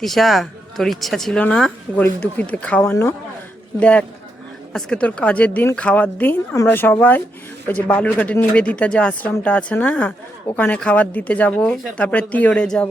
তিশা, তোর ইচ্ছা ছিল না গরিব দুঃখীতে খাওয়ানো? দেখ, আজকে তোর কাজের দিন, খাওয়ার দিন। আমরা সবাই ওই যে বালুরঘাটে নিবেদিতা যে আশ্রমটা আছে না, ওখানে খাবার দিতে যাব, তারপরে তিওড়ে যাব,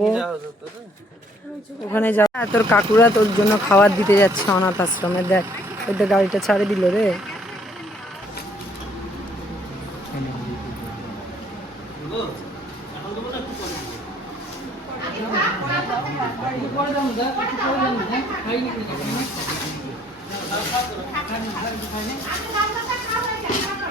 ওখানে যাব। তোর কাকুরা তোর জন্য খাবার দিতে যাচ্ছে অনাথ আশ্রমে। দেখ ওদের গাড়িটা ছাড়ে দিল রে।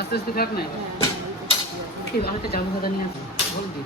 আস্তে আস্তে থাক না, হয়তো জামা খাতা নিয়ে আসো, বল দিই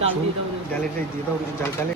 ডাল দিয়ে দাও, ডালে দিয়ে দাও, ডালে